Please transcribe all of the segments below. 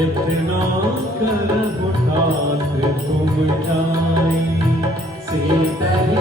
इतना कर तात तुम जाई सीतल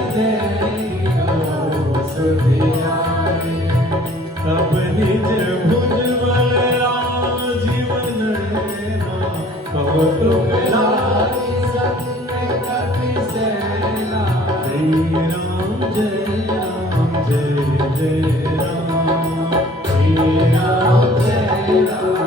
तब निज भुजबल जीवन कब तुम जय राम जय जय राम श्री राम जय राम।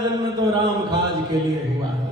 जन्म तो राम काज के लिए हुआ है।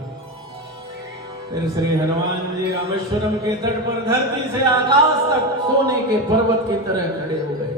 फिर श्री हनुमान जी रामेश्वरम के तट पर धरती से आकाश तक सोने के पर्वत की तरह खड़े हो गए।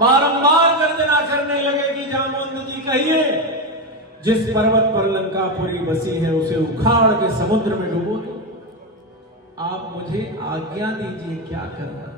बारंबार गर्जना करने लगे कि जामवंत जी कहिए, जिस पर्वत पर लंकापुरी बसी है उसे उखाड़ के समुद्र में डुबो दो। आप मुझे आज्ञा दीजिए क्या करना।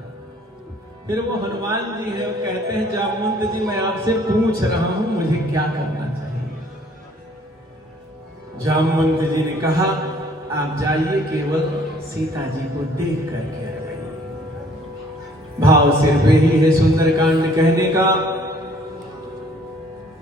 फिर वो हनुमान जी है, वो कहते हैं जामवंत जी मैं आपसे पूछ रहा हूं मुझे क्या करना चाहिए। जामवंत जी ने कहा आप जाइए, केवल सीता जी को देख करके आ जाइए। भाव सिर पे ही है सुंदरकांड कहने का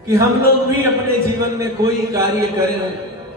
कि हम लोग भी अपने जीवन में कोई कार्य करें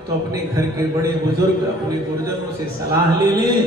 तो अपने घर के बड़े बुजुर्ग अपने गुरुजनों से सलाह ले लें,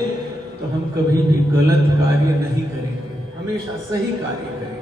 तो हम कभी भी गलत कार्य नहीं करेंगे, हमेशा सही कार्य करेंगे।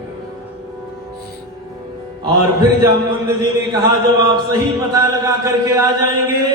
और फिर जामवंत जी ने कहा जब आप सही पता लगा करके आ जाएंगे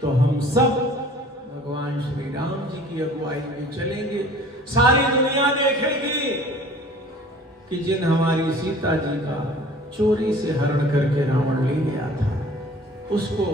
तो हम सब भगवान श्री राम जी की अगुवाई में चलेंगे। सारी दुनिया देखेगी कि जिन हमारी सीता जी का चोरी से हरण करके रावण ले गया था, उसको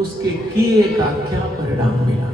उसके किए का क्या परिणाम मिला।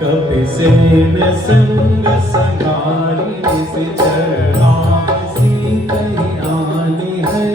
कपि सेन संग संगारी से चढ़ा कहीं आनी है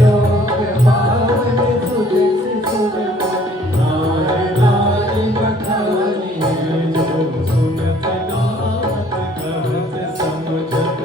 लोक पावन तुझसे नारायण बखानी है जो सुनत नाथ कहत समझत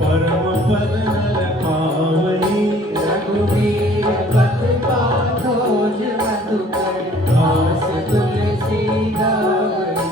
परम पद न पावई रघुवीर पद पाथोज मधुकर दास तुलसी गावई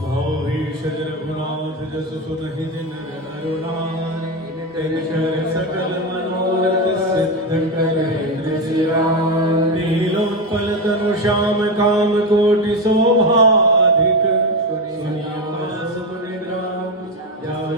भौरी शजर गुणाथ जस सुनहि जिन अरुणा सकल मनोरथ सिद्ध करे श्री राम। नीलोत्पल तनु श्याम काम कोटि शोभाधिक सुनियो सुख निद्राम जाव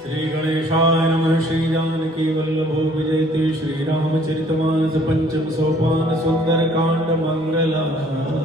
श्री गणेशाय नमः। श्री जानकी वल्लभो विजयते श्री रामचरितमानस पंचम सोपान सुंदर कांड मंगलाचरण।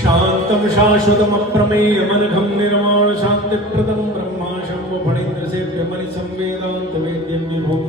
शांतम शाश्वतम अप्रमेयमनघम निर्माण शांतिप्रदम ब्रह्मा शंभु फणीन्द्र सेव्य मणि संवेदांत वेद्यम विभुम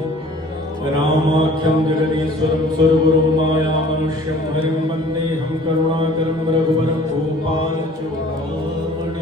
रामाख्यम जगदीश्वरम स्वरगुरुम माया मनुष्यम हरिम वंदे हम करुणाकरम रघुवरम भूपाल चूड़ामणि।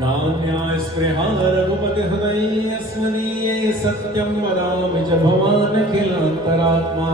नान्या स्पृहा रघुपति हृदये स्मदीये सत्यं वदामि च भवानखिलान्तरात्मा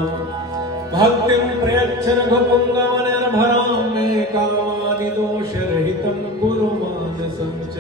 भक्तिं प्रयच्छ रघुपुङ्गव निर्भरां मे कामादिदोषरहितं कुरु मानसं च।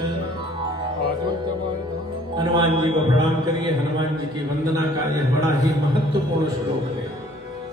हनुमान जी को प्रणाम करिए। हनुमान जी की वंदना का यह बड़ा ही महत्वपूर्ण श्लोक है।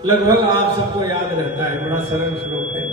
लगभग आप सबको याद रहता है, बड़ा सरल श्लोक है।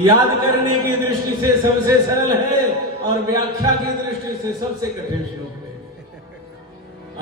याद करने की दृष्टि से सबसे सरल है और व्याख्या की दृष्टि से सबसे कठिन श्लोक है।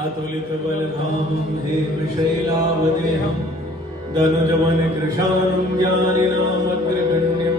अतुलित बलधामं हेमशैलावदेहं दनुजवन कृशानं ज्ञानिनां अग्रगण्यं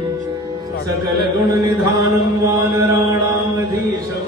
सकल गुण निधानं वानराणामधीशं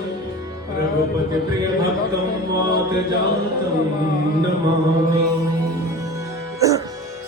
रघुपति प्रिय भक्तं वात जातं नमामि।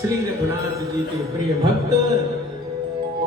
श्री रघुनाथ जी के प्रिय भक्त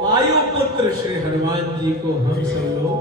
वायुपुत्र श्री हनुमान जी को हम सब लोग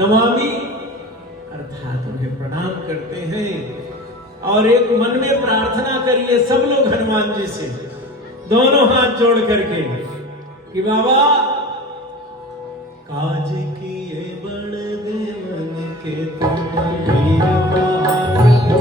नमामि अर्थात उन्हें प्रणाम करते हैं। और एक मन में प्रार्थना करिए सब लोग हनुमान जी से, दोनों हाथ जोड़ करके कि बाबा काज किए बड़ देवन के तुम वीर प्रभु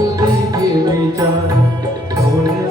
के विचार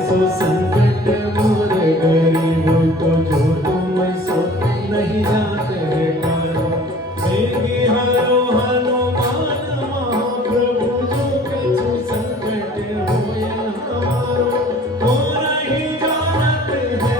सो संकट मोर गरीब तो जो तुम सो नहीं जाते हरो हनुमान महाप्रभु जो कछु संकट होया हमारो हो नहीं जानत है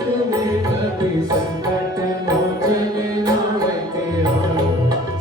तुम्हें कभी संकट मोचने नाम तेहारो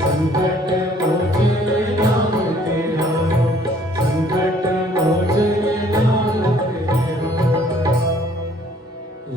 संकट मोचने नाम तेहारो संकट मोचने नाम तेहारो।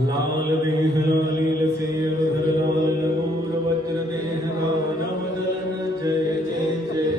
लाल देह लालील से अवधर लाल लगोर वज्र देह दानव दलन जय जय जय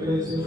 कृष्ण।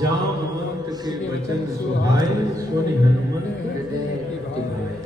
जामवंत के वचन सुहाए सुनि हनुमत हृदय भाए।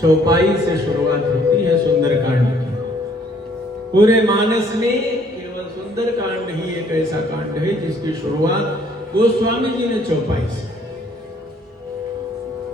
चौपाई से शुरुआत होती है सुंदरकांड की। पूरे मानस में केवल सुंदरकांड ही एक ऐसा कांड है जिसकी शुरुआत गोस्वामी जी ने चौपाई से।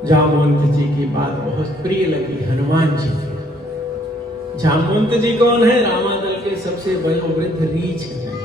जामवंत जी की बात बहुत प्रिय लगी हनुमान जी को। जामवंत जी कौन है? रामादल के सबसे वयोवृद्ध रीछ हैं।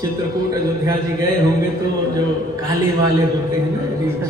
चित्रकूट अयोध्या जी गए होंगे तो जो काले वाले होते हैं ना रीछ,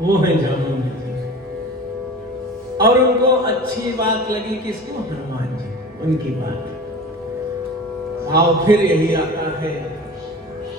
वो है जामवंत जी। और उनको अच्छी बात लगी किसको? हनुमान जी, उनकी बात। आओ फिर यही आता है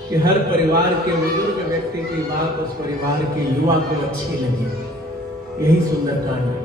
कि हर परिवार के बुजुर्ग व्यक्ति की बात उस परिवार के युवा को अच्छी लगी। यही सुंदरकांड है।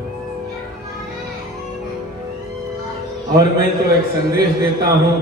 और मैं तो एक संदेश देता हूं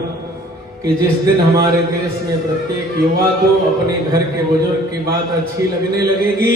कि जिस दिन हमारे देश में प्रत्येक युवा को अपने घर के बुजुर्ग की बात अच्छी लगने लगेगी,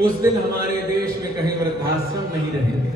उस दिन हमारे देश में कहीं वृद्धाश्रम नहीं रहेंगे।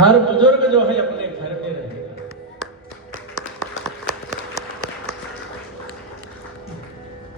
हर बुजुर्ग जो है अपने घर में रहेगा।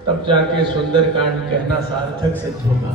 तब जाके सुंदरकांड कहना सार्थक सिद्ध होगा।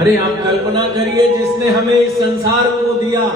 अरे आप कल्पना करिए, जिसने हमें इस संसार को दिया,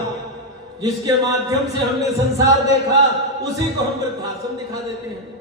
जिसके माध्यम से हमने संसार देखा, उसी को हम वृद्धाश्रम दिखा देते हैं।